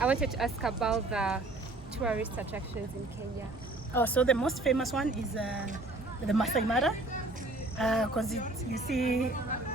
I wanted to ask about the tourist attractions in Kenya. Oh, so the most famous one is the Masai Mara, because you see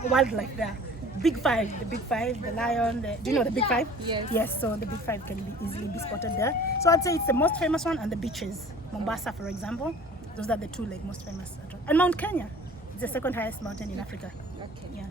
wildlife there. Big Five, the Big Five, the lion. Do you know the Big Five? Yes. Yes. So the Big Five can easily be spotted there. So I'd say it's the most famous one, and the beaches, Mombasa, for example. Those are the two like most famous. And Mount Kenya, it's the second highest mountain in Africa. Okay. Yeah.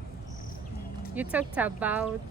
You talked about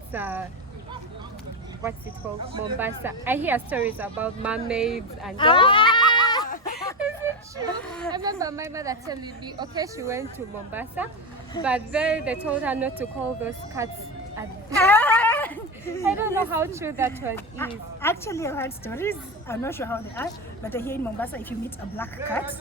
what's it called? Mombasa. I hear stories about mermaids and Is it true? I remember my mother telling me, okay, she went to Mombasa, but then they told her not to call those cats. I don't know how true that one is. Actually, I've heard stories. I'm not sure how they are, but I hear in Mombasa, if you meet a black cat,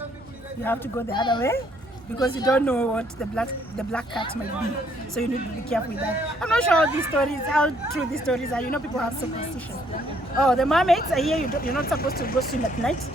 you have to go the other way because you don't know what the black cat might be. So you need to be careful with that. I'm not sure how true these stories are. You know, people have superstition. Oh, the mermaids, I hear you're not supposed to go swim at night.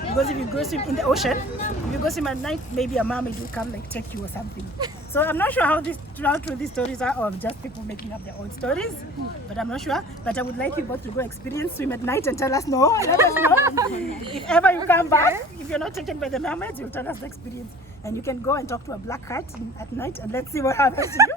Because if you go swim in the ocean, if you go swim at night, maybe a mermaid will come like take you or something. So I'm not sure how true these stories are, or just people making up their own stories. But I'm not sure. But I would like you both to go experience swim at night and tell us no. Let us know. If ever you come back, if you're not taken by the mermaids, you'll tell us the experience. And you can go and talk to a black cat at night, and let's see what happens to you.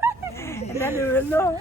And then we will know.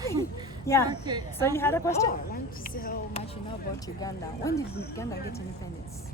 Yeah. Okay. So you had a question? I want to see how much you know about Uganda. When did Uganda get independence?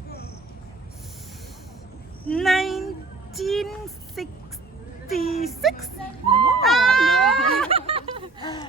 1966? No.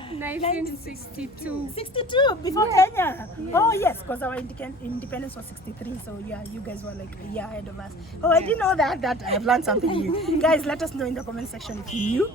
1962. 62, before Kenya. Oh yes, because our independence was 63, so yeah, you guys were like a year ahead of us. Oh, I didn't know that I have learned something new. Guys, let us know in the comment section if you knew,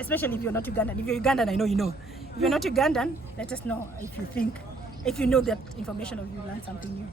especially if you're not Ugandan. If you're Ugandan, I know you know. If you're not Ugandan, let us know if you know that information or you learned something new.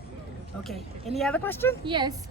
Okay, any other question? Yes.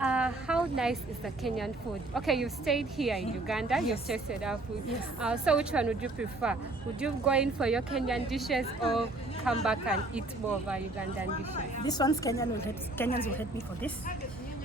How nice is the Kenyan food? Okay, you stayed here in Uganda, you've tasted our food. Yes. So which one would you prefer? Would you go in for your Kenyan dishes or come back and eat more of our Ugandan dishes? This one's Kenyans will hate me for this,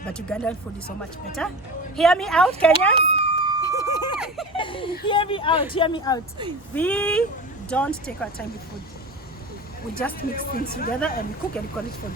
but Ugandan food is so much better. Hear me out, Kenyans! Hear me out. We don't take our time with food. We just mix things together and we cook and we call it food.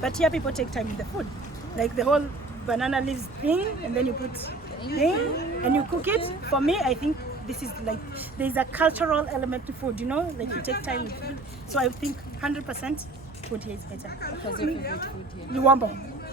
But here people take time with the food. Like the whole banana leaves thing, and then you put thing and you cook it. For me, I think this is like, there's a cultural element to food, you know, like you take time with food. So I think 100% food here is better. What's your favorite food here? Luambo.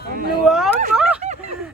Luambo.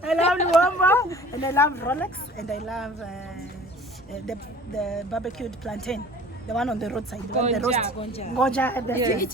I love Luambo, and I love Rolex, and I love the barbecued plantain, the one on the roadside, the one the roast. Gonja. Yeah.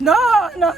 No. Why?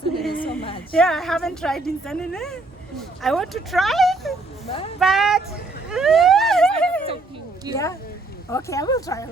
So much. Yeah, I haven't tried in Sanene. I want to try, but yeah. Okay, I will try.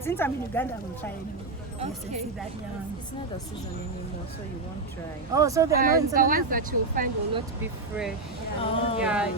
Since I'm in Uganda, I will try anyway. Yes, I see that. Yeah. It's not the season anymore, so you won't try. Oh, so they're not in The Sanene? ones that you'll find will not be fresh. Oh. Yeah,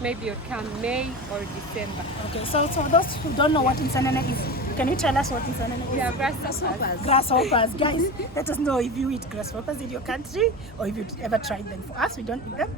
maybe you'll come May or December. Okay, so those who don't know what Insanene is, can you tell us what Insanene is? Yeah, grasshoppers. Grasshoppers. Guys, let us know if you eat grasshoppers in your country or if you've ever tried them. For us, we don't eat them.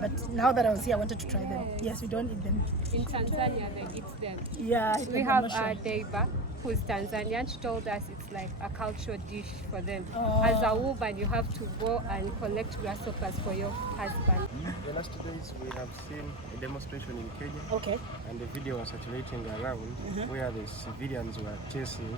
But now that I was here, I wanted to try them. Yes, we don't eat them. In Tanzania, they eat them. Yeah. We have our neighbor who's Tanzanian. She told us it's like a cultural dish for them. Oh. As a woman, you have to go and collect grasshoppers for your husband. The last 2 days we have seen a demonstration in Kenya. Okay. And the video was circulating around where the civilians were chasing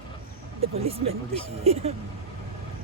The policemen.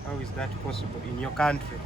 How is that possible in your country?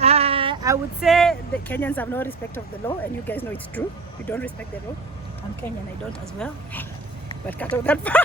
I would say the Kenyans have no respect of the law, and you guys know it's true. We don't respect the law. I'm Kenyan, I don't as well. But cut out that part.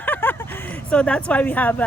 So that's why we have,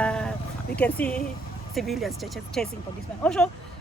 we can see civilians chasing policemen.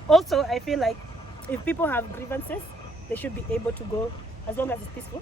Also, I feel like if people have grievances, they should be able to go, as long as it's peaceful,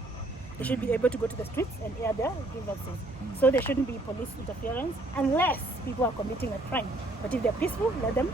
they should be able to go to the streets and air their grievances. So there shouldn't be police interference unless people are committing a crime. But if they're peaceful, let them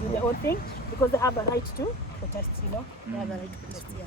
do their own thing, because they have a right to protest, you know. They have a right to protest. Yeah.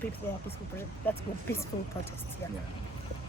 Peaceful protest. That's good. Peaceful protests. Yeah.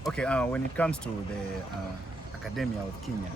Okay. When it comes to the academia of Kenya,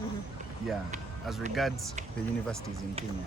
yeah, as regards the universities in Kenya,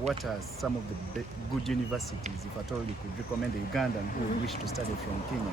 what are some of the good universities, if at all you could recommend a Ugandan who wish to study from Kenya?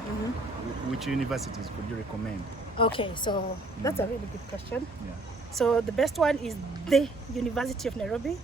Which universities could you recommend? Okay, so that's a really good question. Yeah. So the best one is the University of Nairobi.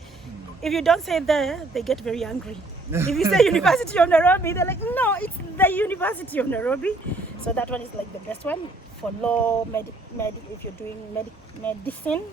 If you don't say the, they get very angry. If you say University of Nairobi, they're like, no, it's the University of Nairobi. So that one is like the best one for law, if you're doing medicine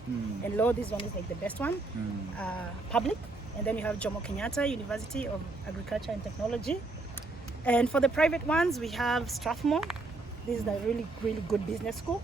and law, this one is like the best one. Public, and then you have Jomo Kenyatta University of Agriculture and Technology. And for the private ones, we have Strathmore. This is a really, really good business school.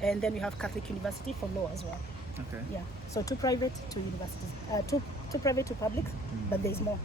And then we have Catholic University for law as well. Okay. Yeah. So 2 private, 2 universities. Two private, 2 public, but there's more.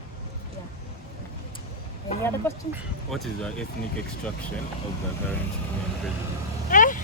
Yeah. Any other questions? What is the ethnic extraction of the current Kenyan president?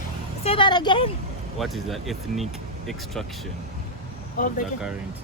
Say that again. What is the ethnic extraction of the current?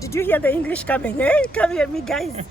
Did you hear the English coming? Come here, me guys.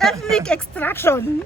Ethnic extraction.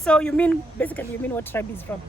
So you mean what tribe is from?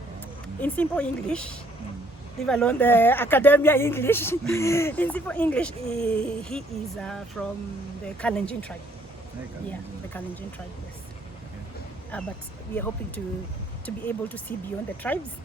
In simple English, leave alone the academia English. In simple English, he is from the Kalenjin tribe. Yeah, the Kalenjin tribe, yes. But we are hoping to be able to see beyond the tribes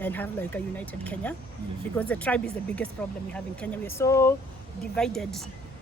and have like a united Kenya, because the tribe is the biggest problem we have in Kenya. We are so divided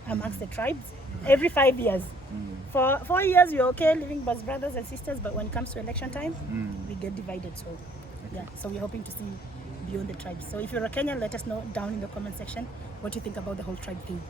amongst the tribes. Every 5 years, for 4 years we're okay living as brothers and sisters, but when it comes to election time, we get divided. So yeah, so we're hoping to see beyond the tribes. So if you're a Kenyan, let us know down in the comment section what you think about the whole tribe thing.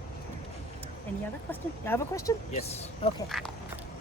Any other question? You have a question? Yes. Okay.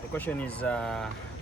The question is,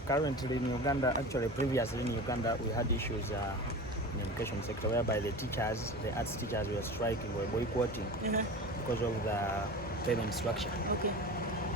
currently in Uganda, actually previously in Uganda, we had issues in the education sector whereby the arts teachers were striking, were boycotting because of the payment structure. Okay.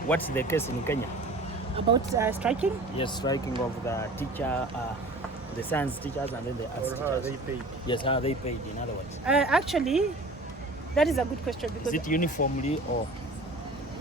What's the case in Kenya? About striking? Yes, striking of the teacher, the science teachers and then the arts teachers. How are they paid? Yes, how are they paid, in other words? Actually, that is a good question because Is it uniformly or?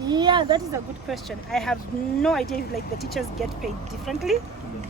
yeah, that is a good question. I have no idea if like the teachers get paid differently.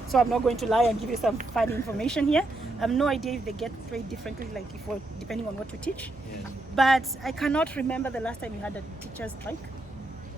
So I'm not going to lie and give you some fun information here. I have no idea if they get paid differently, like if depending on what you teach. Yes. But I cannot remember the last time we had a teacher's strike.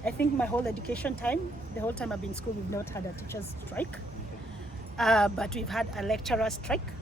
I think my whole education time, the whole time I've been in school, we've not had a teacher's strike. But we've had a lecturer strike.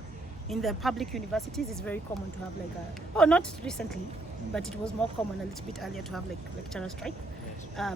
In the public universities, it's very common to have like not recently, but it was more common a little bit earlier to have like lecturer strike.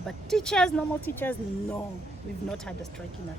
But teachers, normal teachers, no, we've not had a strike in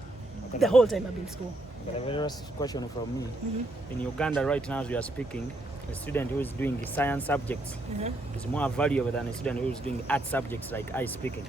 the whole time I've been in school. But a very last question from me. In Uganda right now as we are speaking, a student who is doing science subjects is more valuable than a student who is doing art subjects like I speaking.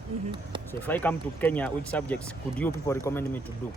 So if I come to Kenya, which subjects could you people recommend me to do?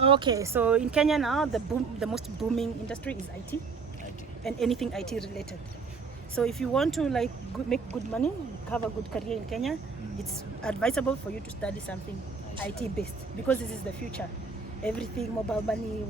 Okay, so in Kenya now, the most booming industry is IT. And anything IT related. So if you want to like make good money, have a good career in Kenya, it's advisable for you to study something IT based, because this is the future. Everything, mobile money,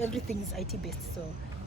everything is IT based. So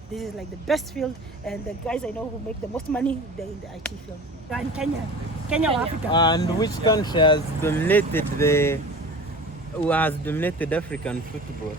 this is like the best field, and the guys I know who make the most money, they're in the IT field. In Kenya or Africa. And which country has dominated African football?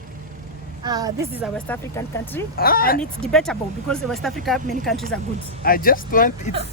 This is a West African country, and it's debatable because in West Africa many countries are good. It's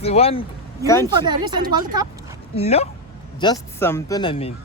one You country. mean for the recent World Cup? No, just some tournament.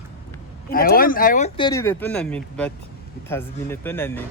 I won't tell you the tournament, but it has been a tournament.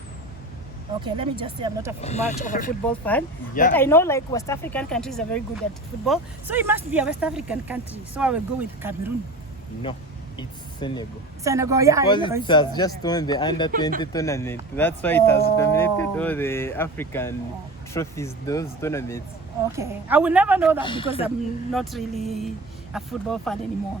Okay, let me just say I'm not much of a football fan, Yeah. but I know like West African countries are very good at football, so it must be a West African country. So I will go with Cameroon. No, it's Senegal. Senegal, yeah. Because I know, it has just won the under 20 tournament. That's why it has dominated all the African trophies, those tournaments. Okay, I will never know that because I'm not really a football fan anymore.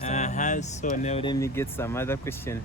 So. So now let me get some other question.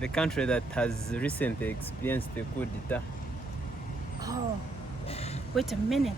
The country that has recently experienced a coup d'etat. Oh, wait a minute.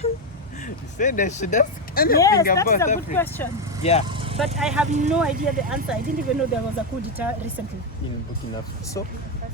You said I should ask anything Yes, about that is a Africa. good question. Yeah. But I have no idea the answer. I didn't even know there was a coup d'etat recently. In Burkina Faso.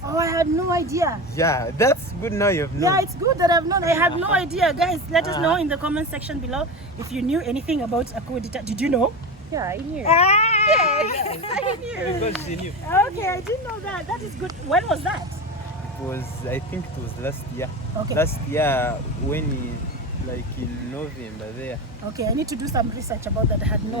Oh, I had no idea. Yeah, that's good now you've known. Yeah, it's good that I've known. I had no idea. Guys, let us know in the comment section below if you knew anything about a coup d'etat. Did you know? Yeah, I knew. Yes, I knew. Because she knew. Okay, I didn't know that. That is good. When was that? It was, I think it was last year. Okay. Last year when like in November there. Okay, I need to do some research about that. I had no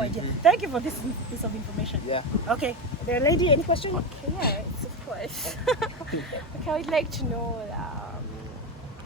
idea. Thank you for this piece of information. Yeah. Okay, the lady, any question? Yes, of course. Okay, I would like to know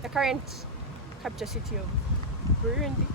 the current capital city of Burundi.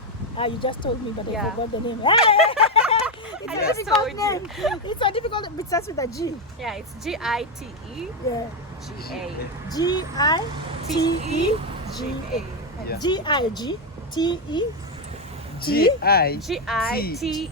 You just told me, but I Yeah. forgot the name. It's I a just difficult told you. name. It's a difficult. It starts with a G. Yeah, it's G-I-T-E-G-A. Yeah. G-I-T-E-G-A. Yeah. G-I-G-T-E. G-I-T-E-G-A.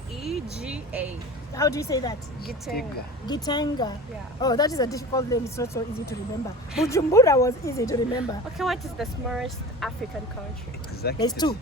How do you say that? Gitenga. Gitenga. Yeah. Oh, that is a difficult name. It's not so easy to remember. Bujumbura was easy to remember. Okay, what is the smallest African country? Exactly. There's two.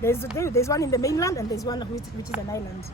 This one. There's one in the mainland and there's one which is an island.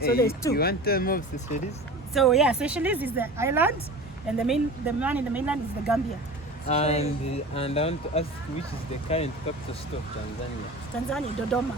So Hey, there's You two. want to tell more of Seychelles? So yeah, Seychelles is the island, and the one in the mainland is the Gambia. And I want to ask which is the current capital city of Tanzania? Tanzania, Dodoma.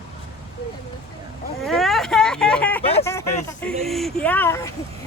Your Yeah.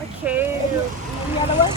Okay. Any other one?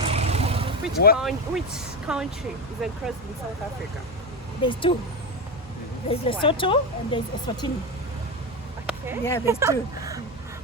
Which country is enclosed in South Africa? There's two. There's Lesotho and there's Eswatini. Okay. Yeah, there's two.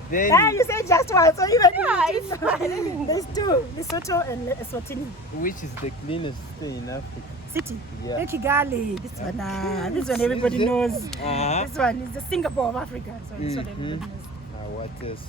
Then You said just one, so even Yeah, you it's fine. there's two. Lesotho and Eswatini. which is the cleanest city in Africa? City. Yeah. Kigali. This one everybody knows. This one is the Singapore of Africa. So this one everybody knows. What else?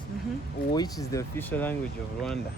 Which is the official language of Rwanda?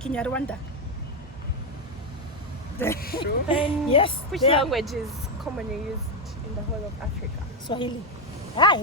Kinyarwanda. And Yes. which they are- language is commonly used in the whole of Africa? Swahili.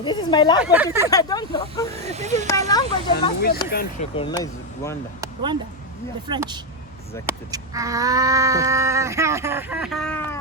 This is my language. You think I don't know. This is my language. I And must which know this. country colonized Rwanda? Rwanda. The French. Exactly. Ah.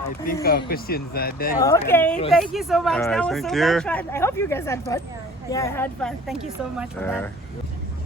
I think our questions are done. Okay, thank you so much. That was thank so you. much fun. I hope you guys had fun. Yeah, I had fun. Thank you so much for that.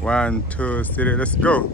1, 2, 3, let's go.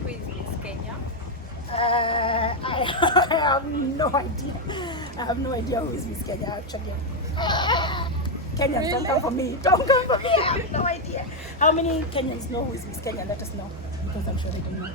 Who is Miss Kenya? I have no idea. I have no idea who is Miss Kenya actually. Kenyans, don't come for me. Don't come for me. I have no idea. How many Kenyans know who is Miss Kenya? Let us know, because I'm sure they don't know.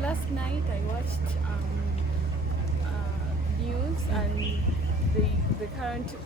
Last night I watched news and the current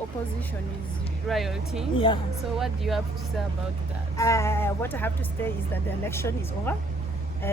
opposition is rioting. Yeah. So what do you have to say about that? What I have to say is that the election is over.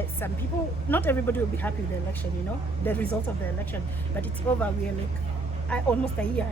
Some people, not everybody will be happy with the election, you know, the results of the election, but it's over. We are like almost a year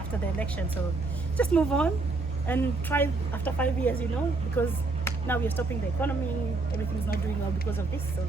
after the election, so just move on and try after 5 years, you know, because now we are stopping the economy, everything's not doing well because of this. So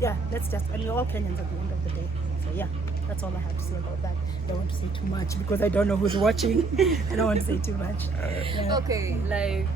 yeah, and we're all Kenyans at the end of the day. So yeah, that's all I have to say about that. I don't want to say too much because I don't know who's watching. I don't want to say too much. Yeah. Okay, like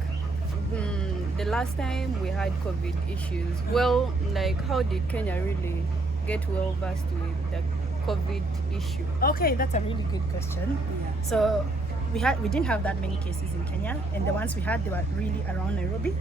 the last time we had COVID issues, well, like how did Kenya really get well versed with the COVID issue? Okay, that's a really good question. Yeah. So we didn't have that many cases in Kenya, and the ones we had, they were really around Nairobi.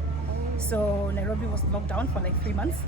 So Nairobi was locked down for like 3 months.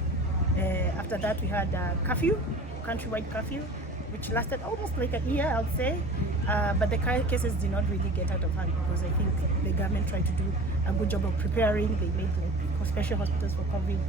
After that, we had a curfew, countrywide curfew, which lasted almost like a year, I would say. But the cases did not really get out of hand because I think the government tried to do a good job of preparing. They made like special hospitals for COVID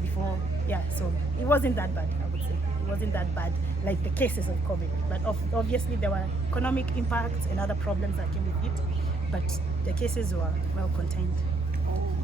before. Yeah, so it wasn't that bad, I would say. It wasn't that bad, like the cases of COVID. But obviously there were economic impacts and other problems that came with it. But the cases were well contained.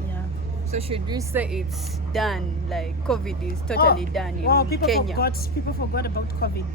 Yeah. So should we say it's done, like COVID is totally done in Kenya? People forgot about COVID.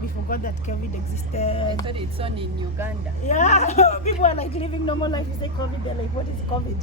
We forgot that COVID I existed. thought it's only in Uganda. Yeah, people are like living normal life. You say COVID, they're like, what is COVID?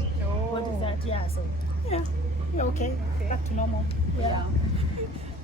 What is that? Yeah, so yeah, okay. Back to normal. Yeah.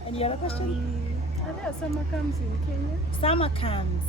Any other question? Are there summer camps in Kenya? Summer camps.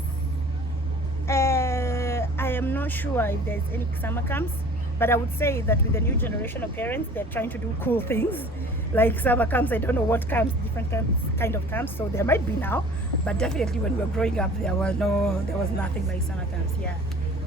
I am not sure if there's any summer camps, but I would say that with the new generation of parents, they're trying to do cool things, like summer camps. I don't know what camps, different kind of camps. So there might be now, but definitely when we were growing up, there was nothing like summer camps. Yeah,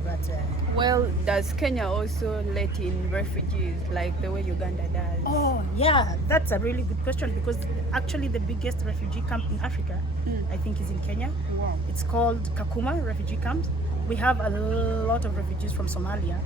but Well, does Kenya also let in refugees like the way Uganda does? oh yeah, that's a really good question because actually the biggest refugee camp in Africa, I think, is in Kenya. Wow. It's called Kakuma Refugee Camp. We have a lot of refugees from Somalia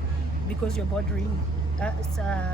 because you're bordering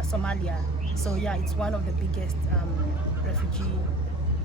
Somalia. So yeah, it's one of the biggest refugee.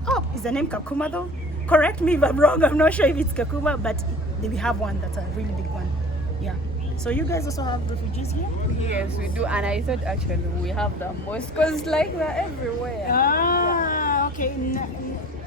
Oh, is the name Kakuma though? Correct me if I'm wrong. I'm not sure if it's Kakuma, but we have one that's a really big one. Yeah. So you guys also have refugees here? Yes, we do. And I thought actually we have the most because like we're everywhere. Ah, Okay,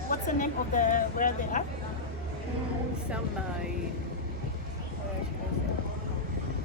what's the name of where they are? Some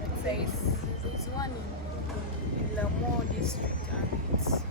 let's say there's one in Lamo district and it's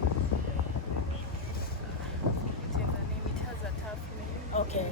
forgetting the name. It has a tough name. Okay.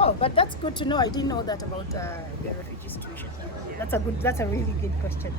Oh, but that's good to know. I didn't know that about the refugee situation. That's a really good question.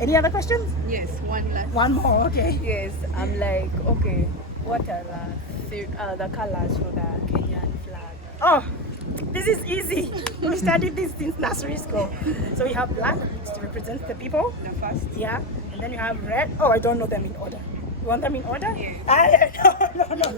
Any other questions? Yes, one last. One more, okay. Yes, I'm like, okay, what are the colors for the Kenyan flag? Oh, this is easy. We studied this since nursery school. So we have black, which represents the people. The first. Yeah. And then you have red. Oh, I don't know them in order. You want them in order? Yes.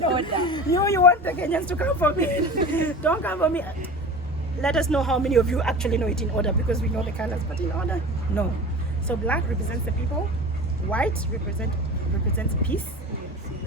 No. Order. You want the Kenyans to come for me. Don't come for me. Let us know how many of you actually know it in order, because we know the colors, but in order, no. So black represents the people. White represents peace.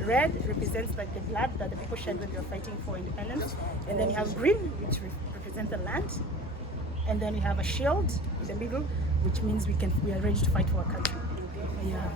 Red represents like the blood that the people shed when they were fighting for independence. And then you have green, which represents the land. And then you have a shield in the middle, which means we are ready to fight for our country. Yeah.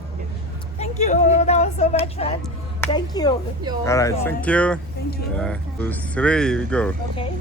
Thank you. That was so much fun. Thank you. All right, thank you. Thank you. Yeah, those three, we go. Okay.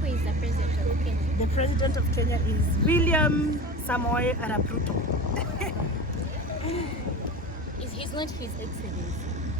Who is the president of Kenya? The president of Kenya is William Samoei Arap Ruto. He's not His Excellency.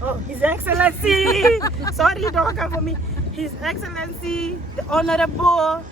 Oh, His Excellency. Sorry, don't come for me. His Excellency, the Honorable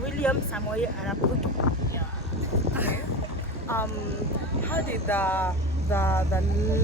William Samoei Arap Ruto. How did the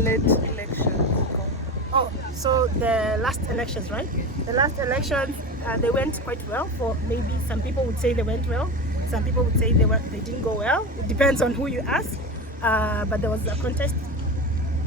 late elections go? Oh, so the last elections, right? The last elections, they went quite well. For maybe some people would say they went well. Some people would say they didn't go well. It depends on who you ask. But there was a contest.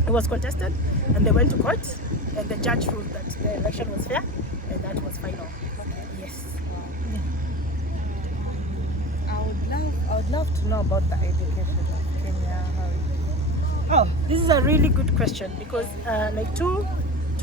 It was contested, and they went to court, and the judge ruled that the election was fair, and that was final. Yes. I would love to know about the education of Kenya. Oh, this is a really good question, because like two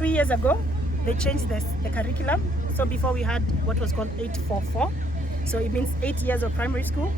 years ago, they changed the curriculum. So before we had what was called 8-4-4. So it means 8 years of primary school,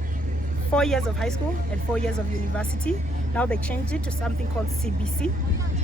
4 years of high school, and 4 years of university. Now they changed it to something called CBC,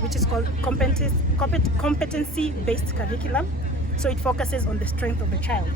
which is called competency-based curriculum. So it focuses on the strength of the child.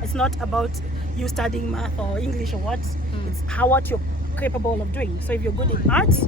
It's not about you studying math or English or what. It's what you're capable of doing. So if you're good in arts,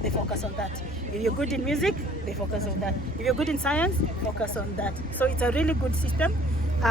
they focus on that. If you're good in music, they focus on that. If you're good in science, focus on that. So it's a really good system.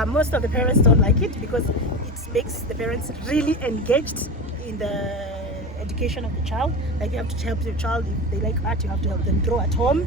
Most of the parents don't like it because it makes the parents really engaged in the education of the child. Like you have to help your child. If they like art, you have to help them draw at home.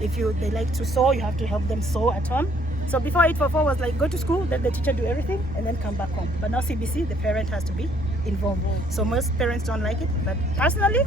If they like to sew, you have to help them sew at home. So before 8-4-4 was like go to school, let the teacher do everything, and then come back home. But now CBC, the parent has to be involved. So most parents don't like it, but personally,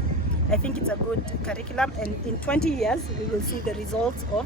I think it's a good curriculum. And in 20 years, we will see the results of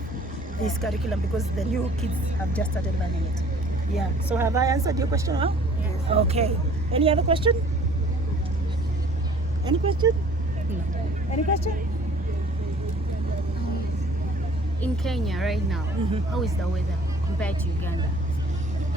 this curriculum because the new kids have just started learning it. Yeah. So have I answered your question well? Yes. Okay. Any other question? Any question? No. Any question? In Kenya right now, how is the weather compared to Uganda?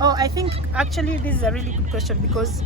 Oh, I think actually this is a really good question because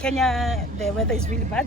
Kenya, the weather is really bad.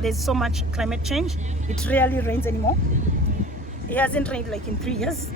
There's so much climate change. It rarely rains anymore. It hasn't rained like in 3 years.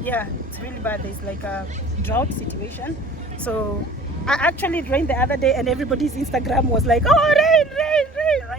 Yeah, it's really bad. There's like a drought situation. So I actually rained the other day and everybody's Instagram was like, oh, rain,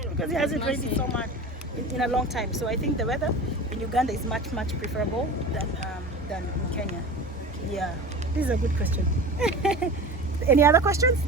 because it hasn't rained so much in a long time. So I think the weather in Uganda is much preferable than in Kenya. Yeah, this is a good question. Any other questions?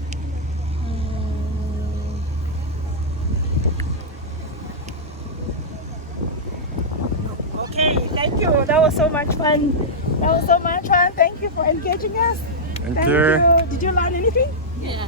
Okay, thank you. That was so much fun. Thank you for engaging us. Thank you. Did you learn anything?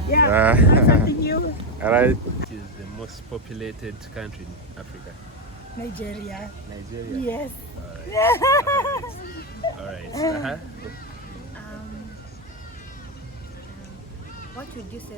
Yeah. Learn something new. All right. It is the most populated country in Africa. Nigeria. Nigeria. Yes. All right. What would you say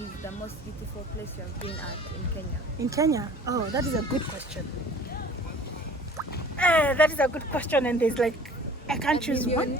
is the most beautiful place you have been at in Kenya? In Kenya? Oh, that is a good question. That is a good question, and there's like, I can't choose one.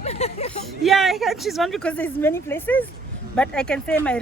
Yeah, I can't choose one because there's many places. But I can say my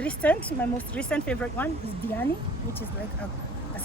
most recent favorite one is Diani, which is like a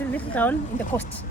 little town in the coast.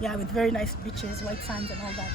Yeah, with very nice beaches, white sands and all that.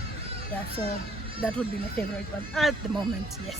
Yeah, so that would be my favorite one at the moment. Yes,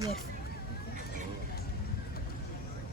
yes.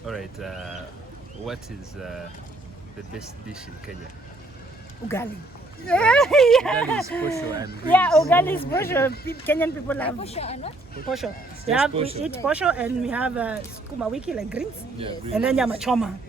All right. What is the best dish in Kenya? Ugali. Ugali is posho and greens. Yeah, ugali is posho. Kenyan people love posho. We eat posho and we have sukuma wiki, like greens, and then nyama choma.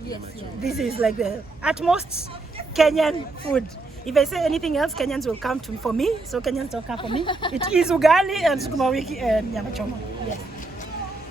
This is like the utmost Kenyan food. If I say anything else, Kenyans will come for me. So Kenyans don't come for me. It is ugali and sukuma wiki and nyama choma. Yes.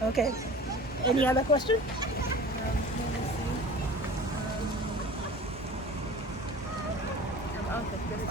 Okay. Any other question?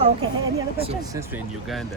Okay, any other So questions? since we're in Uganda,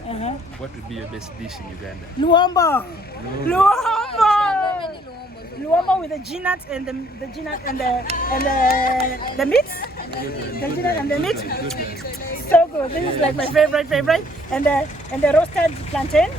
what would be your best dish in Uganda? Luombo. Luombo with the ginat and the ginat and the meat. The ginat and the meat. So good. This is like my favorite. And the roasted plantain.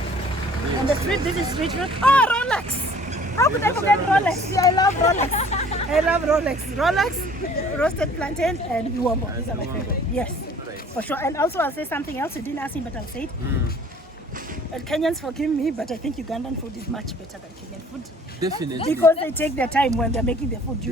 And the sweet. This is sweet fruit. Oh, Rolex. How could I forget Rolex? Yeah, I love Rolex. Rolex, roasted plantain, and luombo. These are my favorite. Yes, for sure. And also, I'll say something else. You didn't ask me, but I'll say it. And Kenyans, forgive me, but I think Ugandan food is much better than Kenyan food. Definitely. Because they take their time when they're making the food.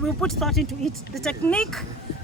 We put thought into it. The technique,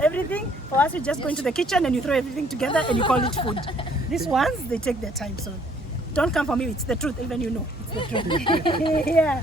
everything. For us, you just go into the kitchen and you throw everything together and you call it food. These ones, they take their time. So don't come for me. It's the truth. Even you know, it's the truth. Yeah.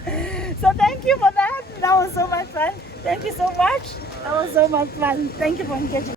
So thank you for that. That was so much fun. Thank you so much. That was so much fun. Thank you for engaging.